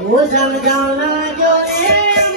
वो समझाना जो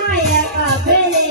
माया का फेले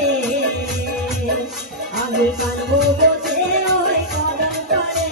अभी कल वो बोते ओए कदम करे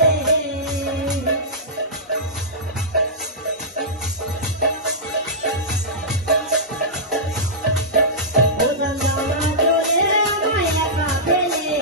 वो समझाना जो माया का फेले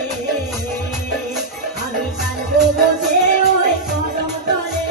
अभी कल वो बोते ओए कदम करे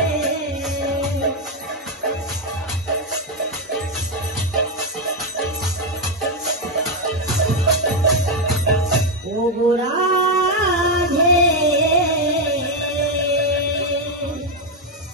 ओ राधे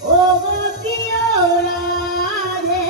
ओ गोपियो राधे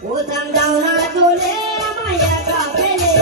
ओ समझाना तोले माया का फेले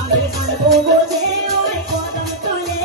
अभी मन को बोझे ओए कदम तोले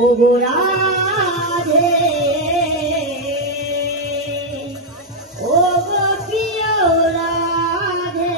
ओ राधे ओ गोपियो राधे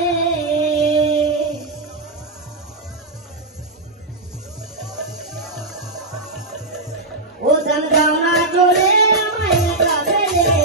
ओ समझाना तोले माया का फेले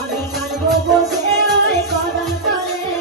अभी मन को बोझे ओए कदम करे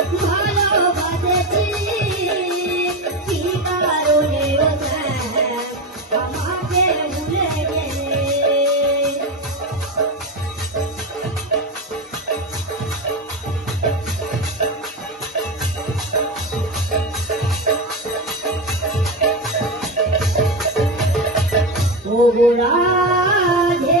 ओ राधे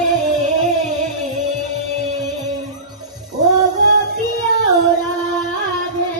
ओ गोपियो राधे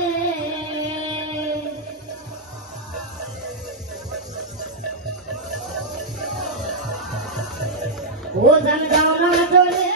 ओ समझाना तोले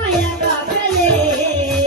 माया का फेले